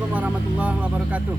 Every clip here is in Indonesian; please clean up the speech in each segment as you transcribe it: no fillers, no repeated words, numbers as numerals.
Assalamualaikum warahmatullahi wabarakatuh.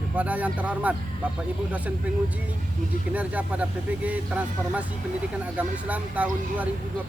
Kepada yang terhormat Bapak Ibu dosen penguji uji kinerja pada PPG Transformasi Pendidikan Agama Islam tahun 2025.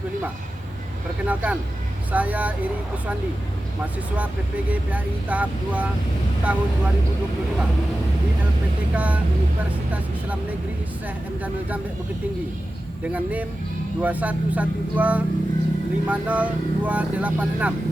Perkenalkan, saya Eri Kuswandi, mahasiswa PPG PAI tahap 2 tahun 2025 di LPTK Universitas Islam Negeri Syekh M. Jamil Jambek Bukit Tinggi dengan NIM 2112500286.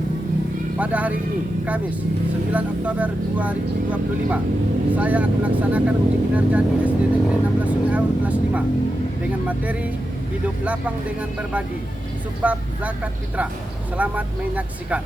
Pada hari ini, Kamis 9 Oktober 2025, saya akan melaksanakan uji kinerja di SD Negeri 16 Sungai Aur kelas 5 dengan materi Hidup Lapang dengan Berbagi, subbab Zakat Fitrah. Selamat menyaksikan.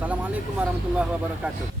Assalamualaikum warahmatullahi wabarakatuh.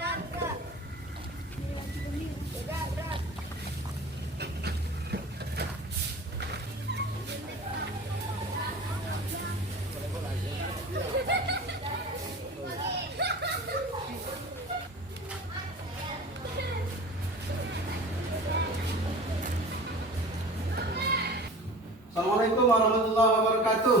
Assalamualaikum warahmatullahi wabarakatuh.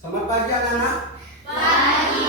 Selamat pagi anak-anak. Pagi.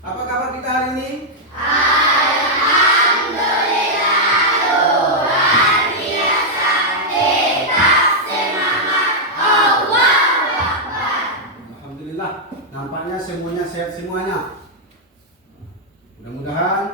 Apa kabar kita hari ini? Alhamdulillah, luar biasa. Tetap semangat. Allah Akbar. Alhamdulillah, nampaknya semuanya sehat semuanya. Mudah-mudahan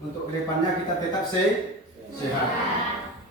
untuk kedepannya kita tetap sehat.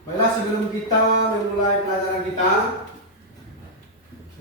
Baiklah, sebelum kita memulai pelajaran kita,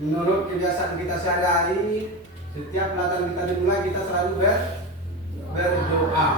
menurut kebiasaan kita sehari-hari, setiap pelajaran kita dimulai kita selalu berdoa.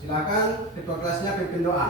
Silakan ketua kelasnya pimpin doa.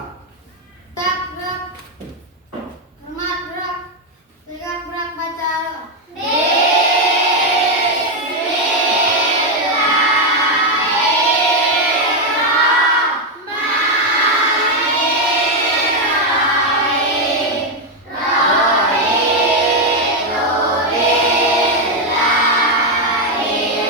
Gerak, hormat gerak, tegak gerak baca doa.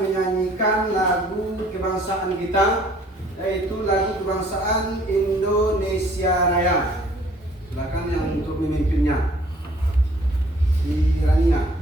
menyanyikan lagu kebangsaan kita, yaitu lagu kebangsaan Indonesia Raya. Silakan yang untuk memimpinnya, di Rania.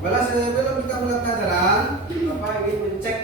Balas sebelum kita mulai pelajaran, Bapak ingin mencek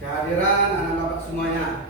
kehadiran anak Bapak semuanya.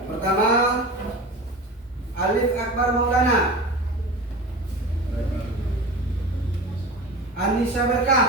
Yang pertama, Alif Akbar Maulana, Anissa Berkah,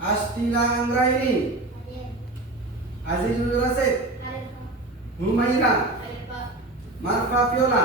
Astila Anggraini, Azizul Rasid, Humaira, Marfa Viola,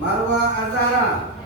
Marwa Azhara,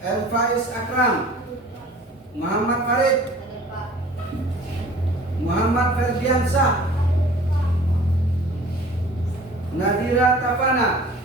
Elfaiz Akram, Muhammad Farid, Muhammad Ferdiansah, Nadira Tafana,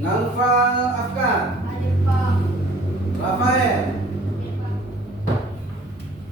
Naufal Afkar, Rafael,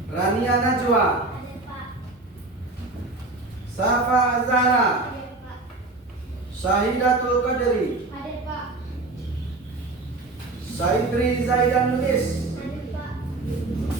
Rania Najwa, Safa Azhara, Syahidatul Qadri, Saidri Zaidan Lubis,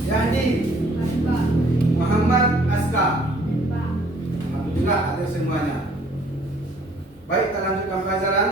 Yahdi, Muhammad Aska. Alhamdulillah ada semuanya. Baik, kita lanjutkan pelajaran.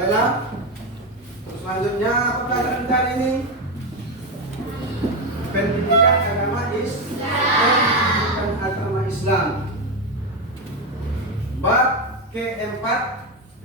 Baiklah, selanjutnya apa pelajaran kita hari ini? Pendidikan agama Islam. Bab keempat,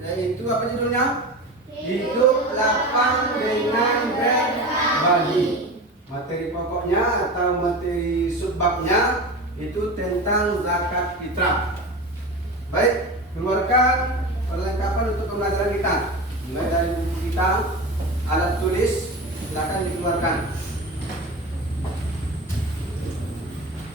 yaitu apa judulnya? Hidup lapang dengan berbagi. Materi pokoknya atau materi subbabnya itu tentang zakat fitrah. Baik, keluarkan perlengkapan untuk pembelajaran kita. Mulai dari buku kita, alat tulis, silakan dikeluarkan.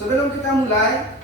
Sebelum kita mulai,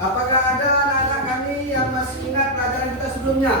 apakah ada anak-anak kami yang masih ingat pelajaran kita sebelumnya?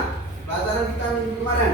Pelajaran kita minggu kemarin.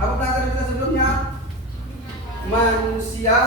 Apa pelajaran kita sebelumnya? Manusia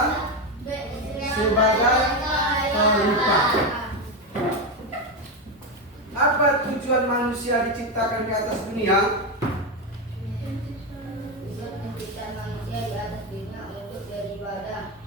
sebagai pelipah. Apa tujuan manusia manusia diciptakan ke atas dunia? Tujuan penciptaan manusia di atas dunia untuk beribadah,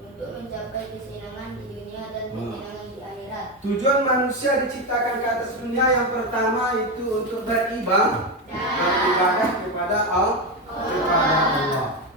untuk mencapai kesenangan di dunia dan kesenangan di akhirat. Tujuan manusia diciptakan ke atas dunia yang pertama itu untuk beribadah kepada Allah.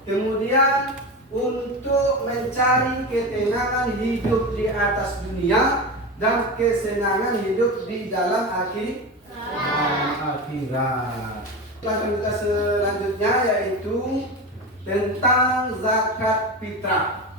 Kemudian untuk mencari ketenangan hidup di atas dunia dan kesenangan hidup di dalam akhirat. Pelajaran kita selanjutnya yaitu tentang zakat fitrah.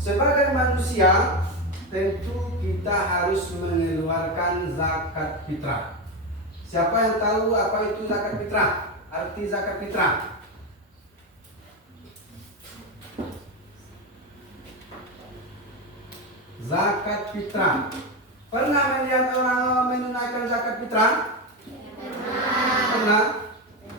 Sebagai manusia, tentu kita harus mengeluarkan zakat fitrah. Siapa yang tahu apa itu zakat fitrah? Arti zakat fitrah? Zakat fitrah. Pernah melihat orang menunaikan zakat fitrah? Pernah.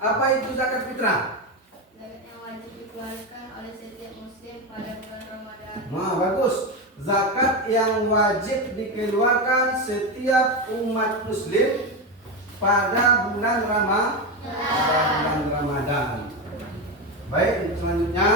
Apa itu zakat fitrah? Zakat yang wajib dikeluarkan oleh setiap muslim pada bulan Ramadan. Nah, bagus. Zakat yang wajib dikeluarkan setiap umat muslim pada bulan Ramadan. Baik, untuk selanjutnya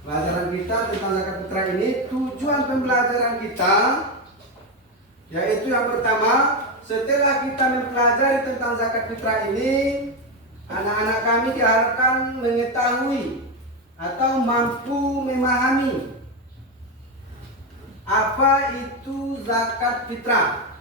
pelajaran kita tentang zakat fitrah ini, tujuan pembelajaran kita yaitu yang pertama, setelah kita mempelajari tentang zakat fitrah ini, anak-anak kami diharapkan mengetahui atau mampu memahami apa itu zakat fitrah.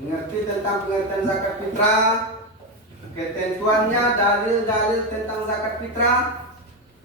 Mengerti tentang pengertian zakat fitrah, ketentuannya, dalil-dalil tentang zakat fitrah.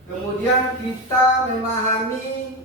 Kemudian kita memahami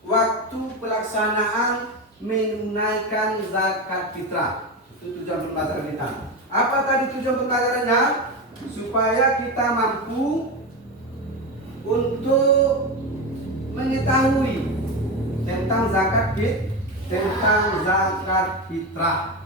waktu pelaksanaan menunaikan zakat fitrah. Itu tujuan pembelajaran kita. Apa tadi tujuan pembelajarannya? Supaya kita mampu untuk mengetahui tentang zakat fitrah.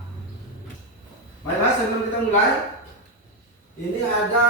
Baiklah, sebelum kita mulai, ini ada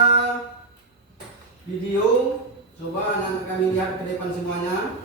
video. Coba anak kami lihat ke depan semuanya.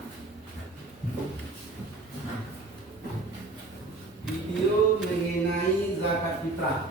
Video mengenai zakat fitrah.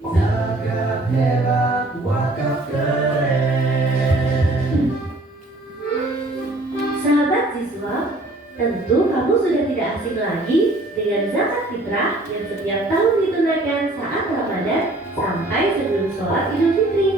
Zakat hebat, wakaf keren. Sahabat siswa, tentu kamu sudah tidak asing lagi dengan zakat fitrah yang setiap tahun ditunaikan saat Ramadan sampai sebelum sholat Idul Fitri.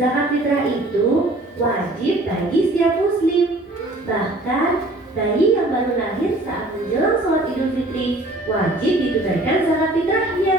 Zakat fitrah itu wajib bagi setiap muslim, bahkan bayi yang baru lahir saat menjelang sholat Idul Fitri wajib ditunaikan zakat fitrahnya.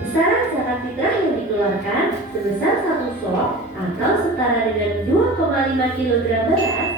Besaran zakat fitrah yang dikeluarkan sebesar 1 sok atau setara dengan 2,5 kg beras,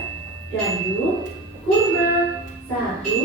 gandum, kurma, sagu,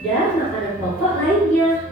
dan makanan pokok lainnya,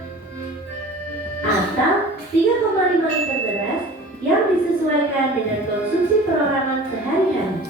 atau 3,5 liter beras yang disesuaikan dengan konsumsi perorangan sehari-hari.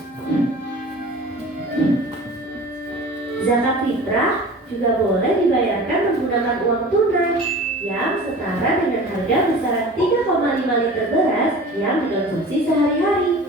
Zakat fitrah juga boleh dibayarkan menggunakan uang tunai yang setara dengan harga besaran 3,5 liter beras yang dikonsumsi sehari-hari.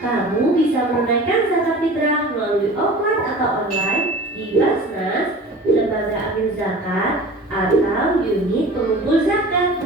Kamu bisa menunaikan zakat fitrah melalui offline atau online di Basnas, Lembaga Amil Zakat, atau unit pengumpul zakat.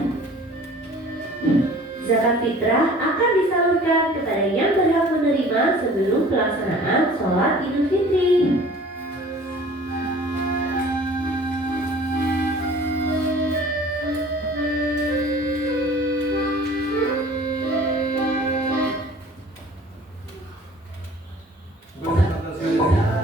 Zakat fitrah akan disalurkan kepada yang berhak menerima sebelum pelaksanaan sholat Idul Fitri.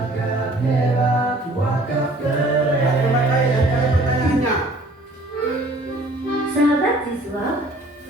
Zakat hebat, wakaf keren. Sahabat siswa,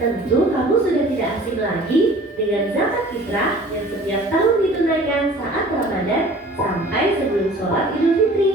tentu kamu sudah tidak asing lagi dengan zakat fitrah yang setiap tahun ditunaikan saat Ramadan sampai sebelum sholat Idul Fitri.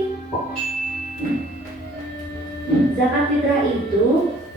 Zakat fitrah itu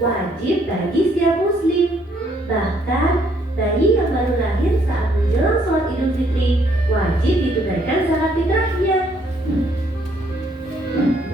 wajib bagi setiap muslim, bahkan bayi yang baru lahir saat menjelang sholat Idul Fitri wajib ditunaikan zakat fitrahnya.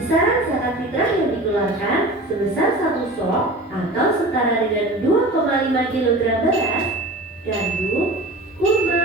Besaran zakat fitrah yang dikeluarkan sebesar 1 sok atau setara dengan 2,5 kg beras, gandum, kurma,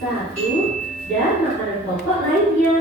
1, dan makanan pokok lainnya.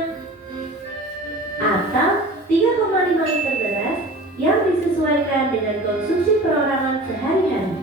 Atau 3,5 liter beras yang disesuaikan dengan konsumsi perorangan sehari-hari.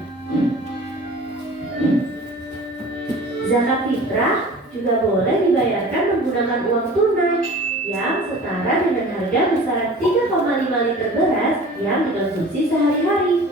Zakat fitrah juga boleh dibayarkan menggunakan uang tunai yang setara dengan harga besaran 3,5 liter beras yang dikonsumsi sehari-hari.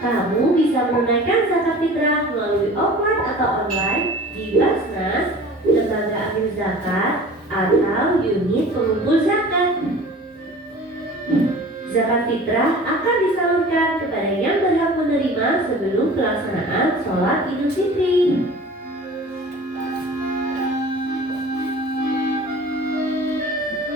Kamu bisa menunaikan zakat fitrah melalui offline atau online di Basnas, lembaga amil zakat, atau unit pengumpul zakat. Zakat fitrah akan disalurkan kepada yang berhak menerima sebelum pelaksanaan sholat Idul Fitri.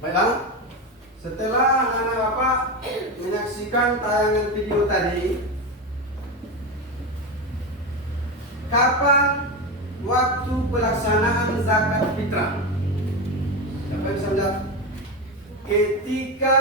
Baiklah, setelah anak bapak menyaksikan tayangan video tadi, kapan waktu pelaksanaan zakat fitrah? Siapa yang bisa menjawab? Ketika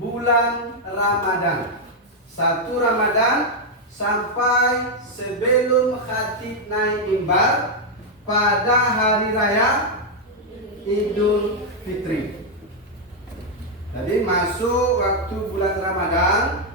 bulan Ramadan, 1 Ramadan sampai sebelum khatib naik mimbar pada hari raya Idul Fitri. Jadi masuk waktu bulan Ramadan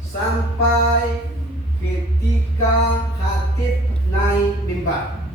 sampai ketika khatib naik mimbar.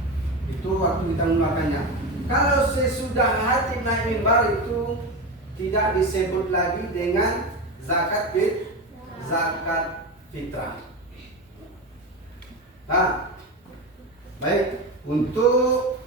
Itu waktu kita mengeluarkannya. Kalau sesudah khatib naik mimbar itu tidak disebut lagi dengan zakat fitrah. Nah, baik, untuk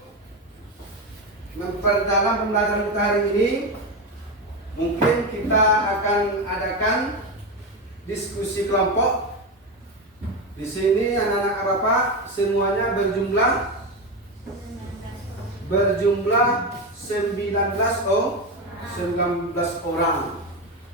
memperdalam pembelajaran kita hari ini, mungkin kita akan adakan diskusi kelompok. Di sini anak-anak bapak semuanya berjumlah 19 orang.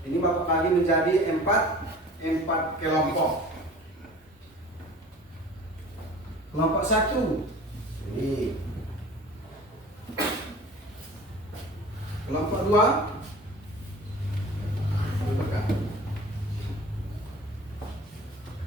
Ini bapak bagi menjadi 4 kelompok. Kelompok 1 ini. Kelompok 2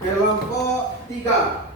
kelompok 3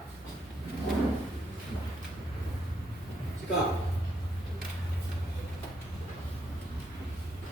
Sikap.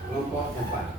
Kelompok 4.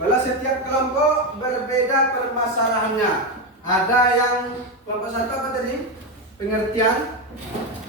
Kalau setiap kelompok berbeda permasalahannya. Ada yang kelompok 1 apa tadi? Pengertian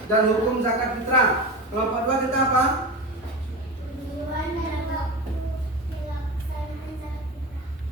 dan hukum zakat fitrah. Kelompok 2 kita apa?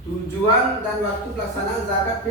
Tujuan dan waktu pelaksanaan zakat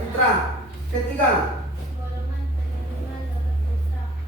fitrah. Ketiga,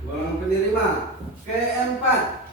golongan penerima. Keempat,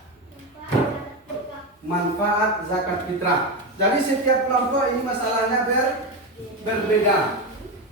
manfaat zakat fitrah. Jadi setiap kelompok ini masalahnya berbeda.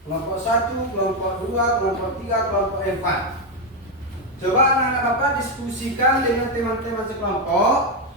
Kelompok 1, kelompok 2, kelompok 3, kelompok 4. Coba anak-anak bapak diskusikan dengan teman-teman sekelompok.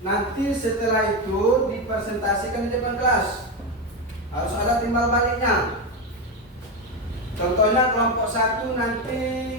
Nanti setelah itu dipresentasikan di depan kelas. Harus ada timbal baliknya. Contohnya kelompok 1 nanti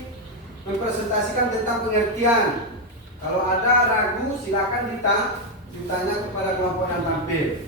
mempresentasikan tentang pengertian. Kalau ada ragu silakan ditanya kepada kelompok yang tampil.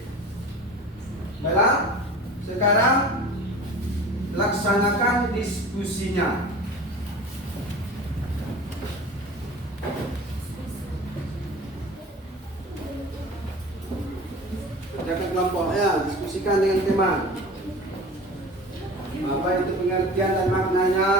Baiklah, sekarang laksanakan diskusinya. Kerjakan kelompoknya, diskusikan dengan teman. Apa itu pengertian dan maknanya?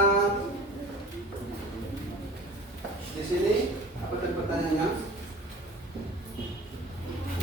Di sini apa tadi pertanyaannya?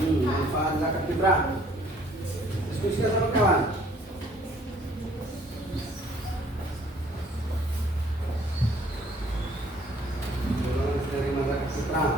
Manfaat zakat fitrah. Diskusikan sama kawan. Menerima zakat fitrah.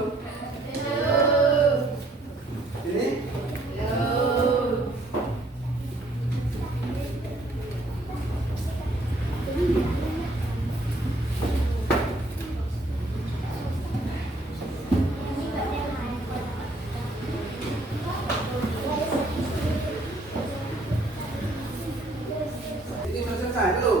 selesai belum?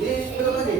Ini belum lagi?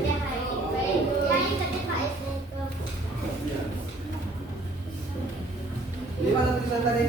Ini mana tulisan tadi?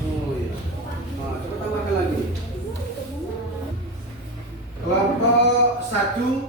Oh iya. Nah, coba tambahkan lagi. Kelompok 1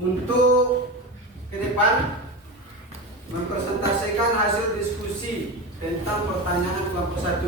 untuk ke depan mempresentasikan hasil diskusi tentang pertanyaan kelompok 1.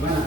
Mana?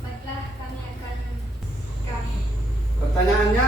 Baiklah, kami akan Pertanyaannya,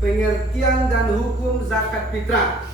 pengertian dan hukum zakat fitrah.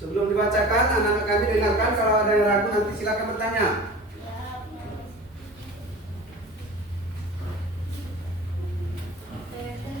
Sebelum dibacakan, anak-anak kami dengarkan. Kalau ada yang ragu nanti silakan bertanya.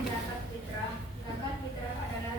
zakat fitrah. Zakat fitrah adalah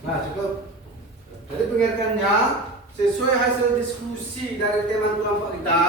Nah, cukup. Jadi pengertiannya sesuai hasil diskusi dari teman kelompok kita,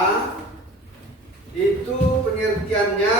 itu pengertiannya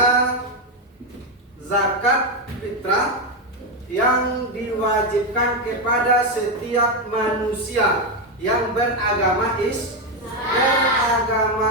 zakat fitrah yang diwajibkan kepada setiap manusia yang beragama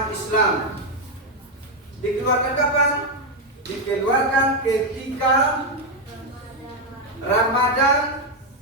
Islam. Dikeluarkan kapan? Dikeluarkan ketika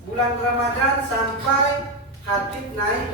bulan Ramadan sampai khatib naik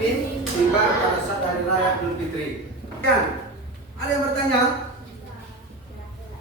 mimbar pada saat hari raya Idul Fitri. Ada yang bertanya?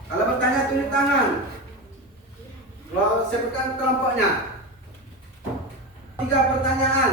Kalau bertanya tunjuk tangan. Kalau sebutkan kelompoknya. 3 pertanyaan.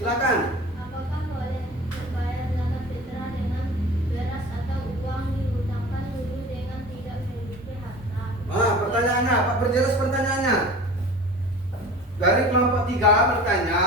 Silakan. Apakah boleh membayar zakat fitrah dengan beras atau uang dihutangkan dulu dengan tidak memiliki harta? Pertanyaannya, Pak perjelas pertanyaannya. Dari kelompok 3 bertanya,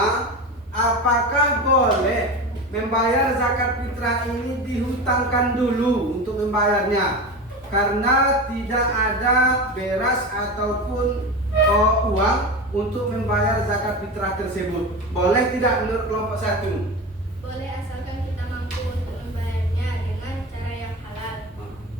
apakah boleh membayar zakat fitrah ini dihutangkan dulu untuk membayarnya karena tidak ada beras ataupun uang untuk membayar zakat fitrah tersebut. Boleh tidak menurut kelompok 1? Boleh asalkan kita mampu untuk membayarnya dengan cara yang halal.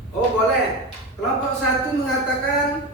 Oh boleh. Kelompok 1 mengatakan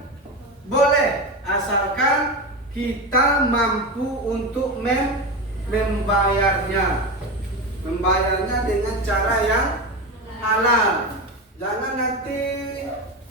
boleh asalkan kita mampu untuk membayarnya. Membayarnya dengan cara yang halal. Jangan nanti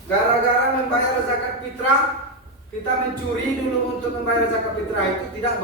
gara-gara membayar zakat fitrah kita mencuri dulu untuk membayar zakat fitrah, itu tidak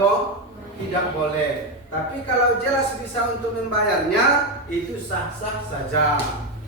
boleh. Tapi kalau jelas bisa untuk membayarnya, itu sah-sah saja,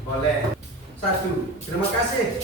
boleh. 1. Terima kasih.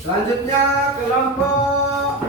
Selanjutnya kelompok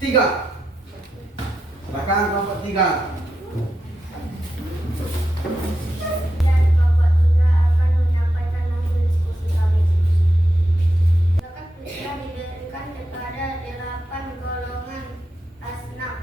3. Silakan kelompok 3. Dan kelompok 3 akan menyampaikan hasil diskusi kami. Zakat fitrah diberikan kepada 8 golongan asnaf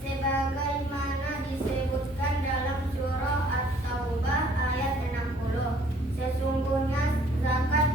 sebagaimana disebutkan dalam surah At-Taubah ayat 60. Sesungguhnya zakat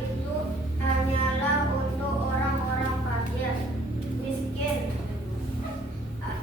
itu hanyalah untuk orang-orang fakir, miskin,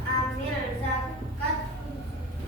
amil zakat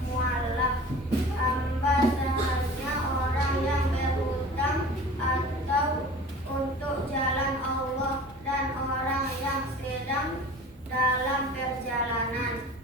mualaf, hamba sahanya, orang yang berhutang atau untuk jalan Allah, dan orang yang sedang dalam perjalanan.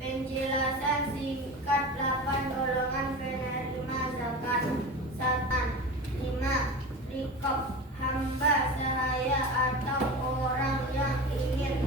Penjelasan singkat 8 golongan penerima zakat. 1. 5. Rikob, hamba sahaya atau orang yang ingin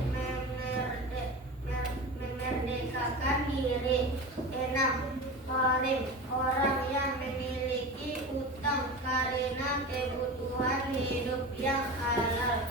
memerdekakan diri. 6. Gharim, orang yang memiliki utang karena kebutuhan hidup yang halal.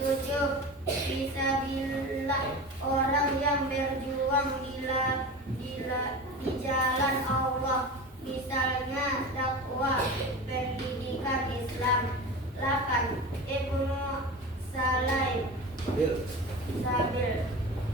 7. Fisabilillah, orang yang berjuang di jalan Allah, misalnya dakwah, pendidikan Islam. 8. Ibnu Sabil,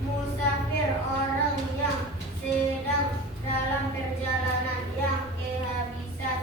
musafir, orang yang sedang dalam perjalanan yang kehabisan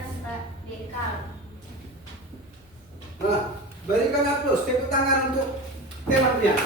bekal. Nah, berikan aplaus, tepuk tangan untuk teman dia.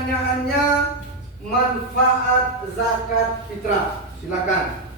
pertanyaannya manfaat zakat fitrah. Silakan.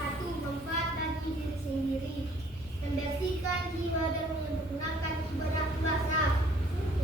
Satu, manfaat bagi diri sendiri, membersihkan jiwa dan menyempurnakan ibadah puasa,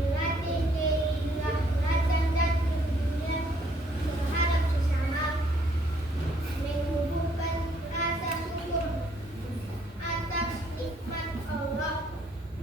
melatih keikhlasan dan kepedulian terhadap sesama, menumbuhkan rasa syukur atas nikmat Allah.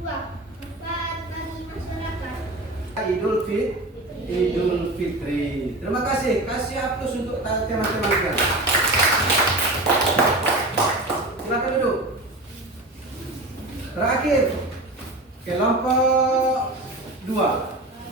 Dua, manfaat bagi masyarakat. Idul Fitri. Terima kasih. Kasih aplaus untuk teman-teman sekalian. Silakan duduk. Terakhir, kelompok 2.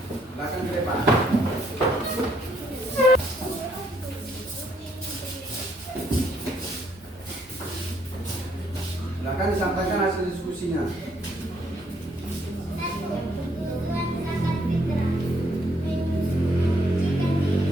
Silakan ke depan. Silakan disampaikan hasil diskusinya. Satu, tujuan zakat fitrah, menyucikan diri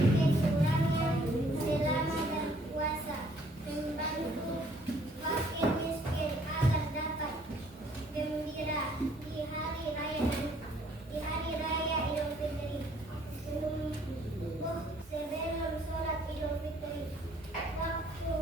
dari kekurangnya selama berpuasa, membantu fakir miskin agar dapat gembira di hari raya Idul Fitri. Sebelum sholat Idul Fitri, waktu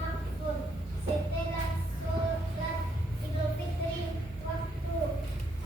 makfur, setelah sholat Idul Fitri, waktu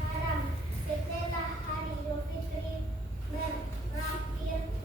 haram, setelah hari Idul Fitri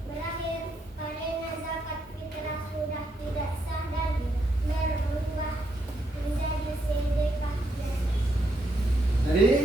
berakhir karena zakat fitrah sudah tidak sah dan berubah menjadi sedekah biasa. Jadi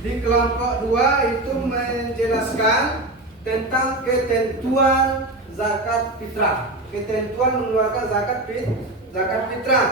di kelompok 2 itu menjelaskan tentang ketentuan zakat fitrah. Ketentuan mengeluarkan zakat fitrah.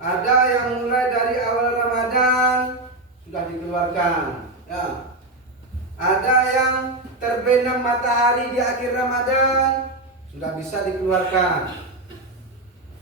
Ada yang mulai dari awal Ramadan sudah dikeluarkan. Ya. Ada yang terbenam matahari di akhir Ramadan sudah bisa dikeluarkan.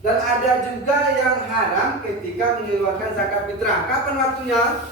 Dan ada juga yang haram ketika mengeluarkan zakat fitrah. Kapan waktunya?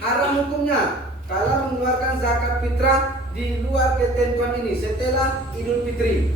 Haram hukumnya kalau mengeluarkan zakat fitrah di luar ketentuan ini setelah Idul Fitri.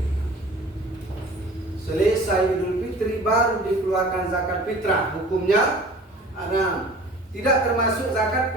Selesai Idul Fitri baru dikeluarkan zakat fitrah, hukumnya haram. Tidak termasuk zakat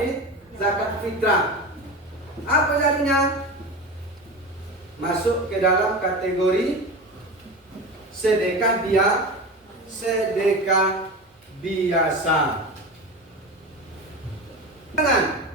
fitrah. Apa jadinya? Masuk ke dalam kategori sedekah biasa. Tangan.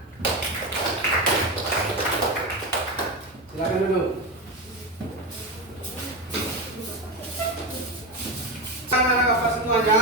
Silakan dulu. Anak-anak Bapak semuanya,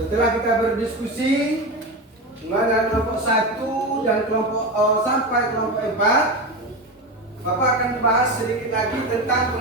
setelah kita berdiskusi mulai dari kelompok 1 dan kelompok sampai kelompok 4, Bapak akan membahas sedikit lagi tentang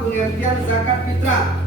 pengertian zakat fitrah.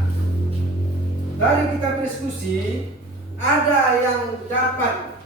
Dari kita berdiskusi, ada yang dapat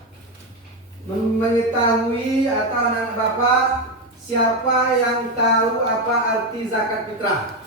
mengetahui atau anak-anak Bapak siapa yang tahu apa arti zakat fitrah?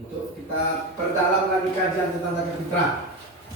Untuk kita perdalam lagi kajian tentang zakat fitrah.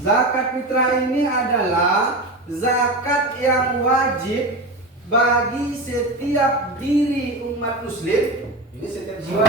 Zakat fitrah ini adalah zakat yang wajib bagi setiap diri umat muslim. Ini setiap jiwa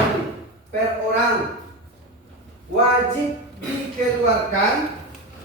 per orang wajib dikeluarkan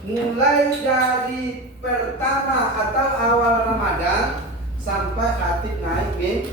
mulai dari pertama atau awal Ramadan sampai khatib naik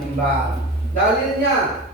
mimbar. Dalilnya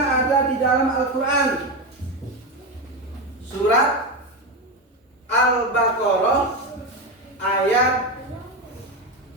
ada di dalam Al-Quran. Surat Al-Baqarah ayat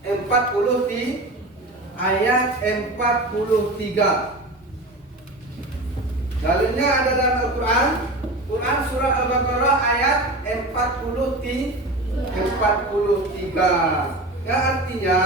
43. Dalilnya ada dalam Al-Quran. Quran surat Al-Baqarah ayat 43. Yang artinya,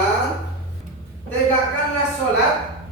tegakkanlah sholat,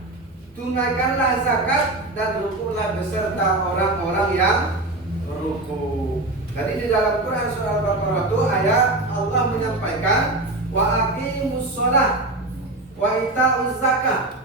tunaikanlah zakat, dan rukulah beserta orang-orang yang ruku. Jadi di dalam Quran surah Al-Baqarah itu ayat Allah menyampaikan wa aqimus sholat wa ita'uz zakat.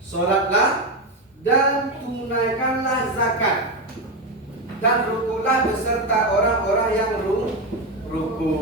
Sholatlah dan tunaikanlah zakat, dan rukulah beserta orang-orang yang ruku.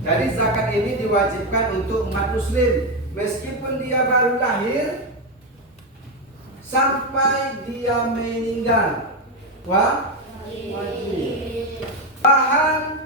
Jadi zakat ini diwajibkan untuk umat muslim meskipun dia baru lahir sampai dia meninggal. Wajib. bahan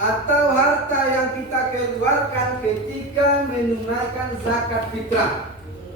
atau harta yang kita keluarkan ketika menunaikan zakat fitrah.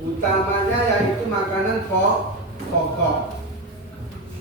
Utamanya yaitu makanan pokok.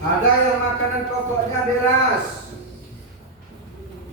Ada yang makanan pokoknya beras,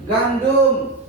gandum,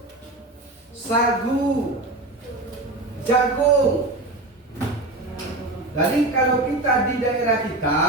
sagu, jagung. Jadi kalau kita di daerah kita,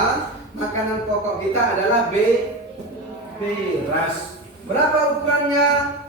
makanan pokok kita adalah beras. Berapa ukurannya?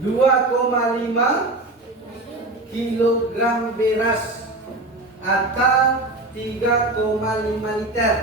2,5 kilogram beras atau 3,5 liter.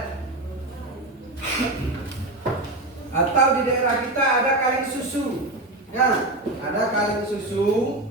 Atau di daerah kita ada kaleng susu. Ya, ada kaleng susu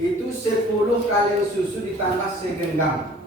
itu 10 kaleng susu ditambah segenggam.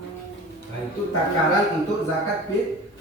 Nah, itu takaran untuk zakat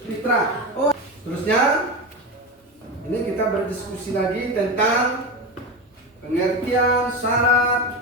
fitrah. Oh, terusnya ini kita berdiskusi lagi tentang pengertian syarat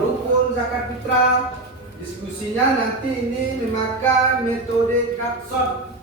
rukun zakat fitrah. Diskusinya nanti ini memakai metode kapsot,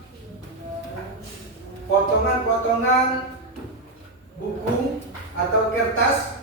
potongan-potongan buku atau kertas.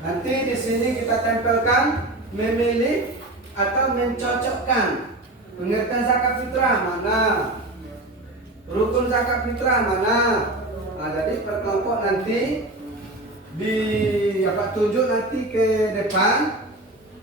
Nanti di sini kita tempelkan memilih atau mencocokkan pengertian zakat fitrah mana, rukun zakat fitrah mana. Nah, jadi per kelompok nanti tunjuk nanti ke depan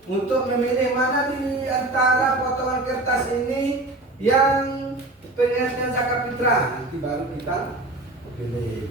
untuk memilih mana di antara potongan kertas ini yang pengertian zakat fitrah. Nanti baru kita pilih.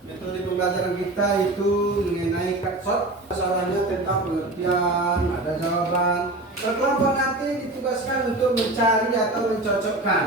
Metode pembelajaran kita itu mengenai kapsot. Masalahnya tentang pengertian, ada jawaban. Kelompok nanti ditugaskan untuk mencari atau mencocokkan.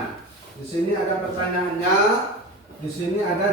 Di sini ada pertanyaannya, di sini ada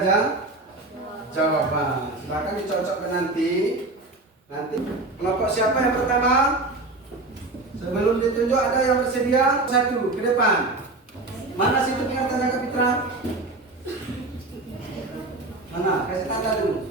jawaban. Silakan dicocokkan nanti. Kelompok siapa yang pertama? Sebelum ditunjuk ada yang bersedia? Satu ke depan. Mana situ pengertian zakat fitrah? Mana? Kasih tanda dulu.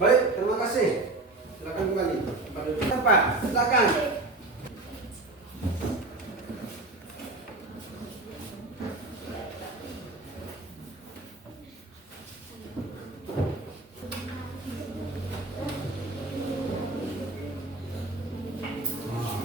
Baik, terima kasih. Silakan kembali. Pada tempat. Silakan.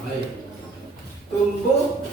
Baik. Tumbuh.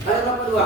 Ayat nomor 2.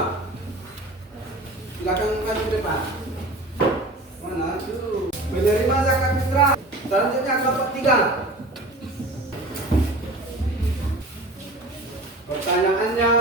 Silakan maju ke depan. Mana itu? Penerima zakat fitrah. Selanjutnya kelompok 3. Pertanyaannya,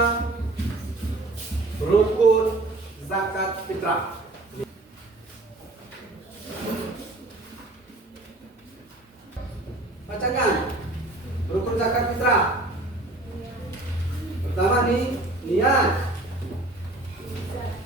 rukun zakat fitrah. Bacakan rukun zakat fitrah. Pertama nih, niat.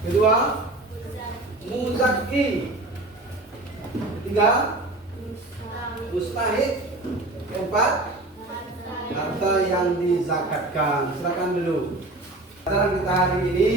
Kedua, muzakki. Ketiga, mustahik. Keempat, harta yang dizakatkan. Silakan dulu. Pelajaran kita hari ini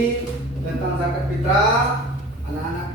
tentang zakat fitrah. Anak-anak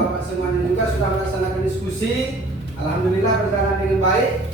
bapak semuanya juga sudah melaksanakan diskusi. Alhamdulillah berjalan dengan baik.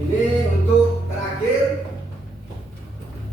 Ini untuk terakhir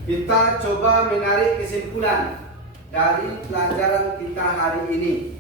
kita coba menarik kesimpulan dari pelajaran kita hari ini.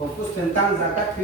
Fokus tentang zakat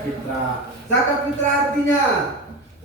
fitrah. Zakat fitrah artinya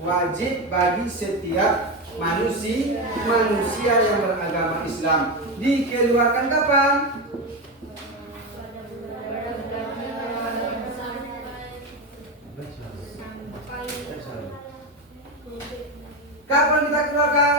wajib bagi setiap manusia yang beragama Islam. Dikeluarkan kapan? Kapan kita keluarkan?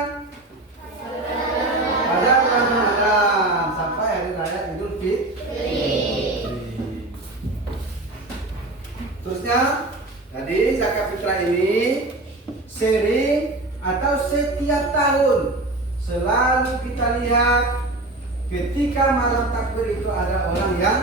Pada bulan Ramadan sampai hari raya Idul Fitri. Terusnya, tadi zakat fitrah ini sering atau setiap tahun selalu kita lihat ketika malam takbir itu ada orang yang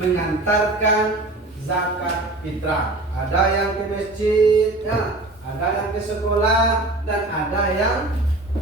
mengantarkan zakat fitrah. Ada yang ke masjid, ya, ada yang ke sekolah, dan ada yang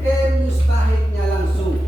ke mustahiknya langsung.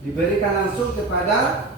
Diberikan langsung kepada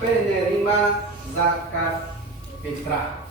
penerima zakat fitrah.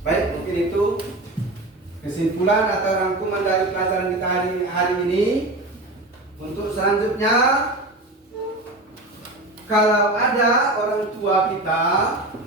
Baik, mungkin itu kesimpulan atau rangkuman dari pelajaran kita hari ini. Untuk selanjutnya, kalau ada orang tua kita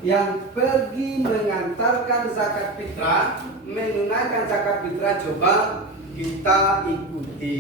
yang pergi mengantarkan zakat fitrah, menunaikan zakat fitrah, coba kita ikuti.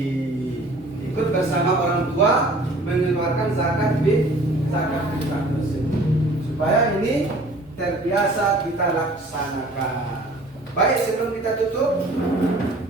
Ikut bersama orang tua mengeluarkan zakat fitrah tersebut. Supaya ini terbiasa kita laksanakan. Baik, sebelum kita tutup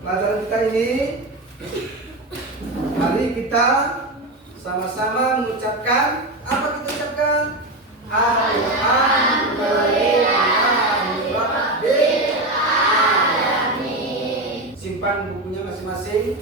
pelajaran kita ini, mari kita sama-sama mengucapkan, apa kita ucapkan? Alhamdulillahirabbil alamin. Simpan bukunya masing-masing.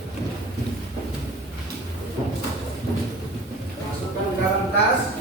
Masukkan ke dalam tas.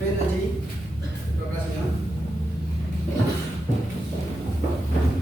Pen aja, progresnya.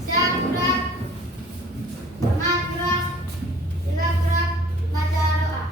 Siap gerak, semangat gerak, gerak gerak, baca doa.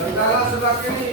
Berkala sebelah kiri.